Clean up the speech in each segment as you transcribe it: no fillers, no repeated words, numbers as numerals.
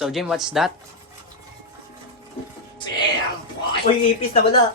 So, Jim, what's that? Uy, ipis na wala.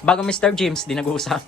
Bagong Mr. James, di nag-uusap.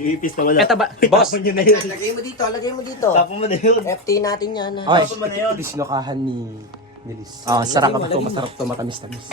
Yung ipis na wala. Eto ba, boss? Tapon yun na yun. Lagay mo dito. Tapon mo na yun. FT natin yan. Oy. Tapon mo na yun. Dislokahan ni Nilis. Oh, sarap Lagay mo, ako. lagay mo. Masarap to, matamis-tamis.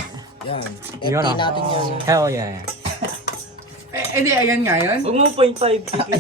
Yan. Yun, FT ah. natin yan. Hell yeah. Hindi, ayan nga yun. Huwag mo 0.5.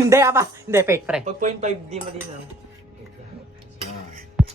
Hindi, apa. Hindi, fake, pre. Pag 0.5 di malinaw.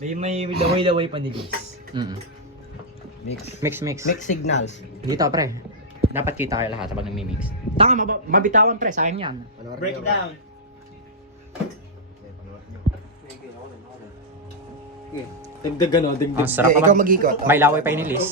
May laway-laway pa ni Liz. Mix. Mix. Mix signals. Dito, pre. Dapat kita kayo lahat habang nagmi-mix. Tama, mabitawan, pre. Sayang yan. Break down. Dagdag ano, Ang sarap Ikaw naman. mag-ikot. May laway pa yun ni Liz.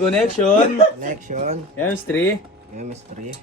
Connection. Connection. Chemistry. Chemistry.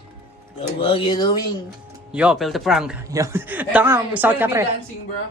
What are you doing? Yo, feel the prank. Yo. Tanga, south ka, pre. Dancing, bro.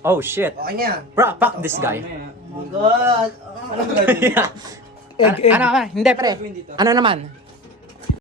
Oh, shit. Okay na yan. Bro, fuck this guy. Oh my God. Ano ba gagawin? Ano, hindi, pre. Ano naman?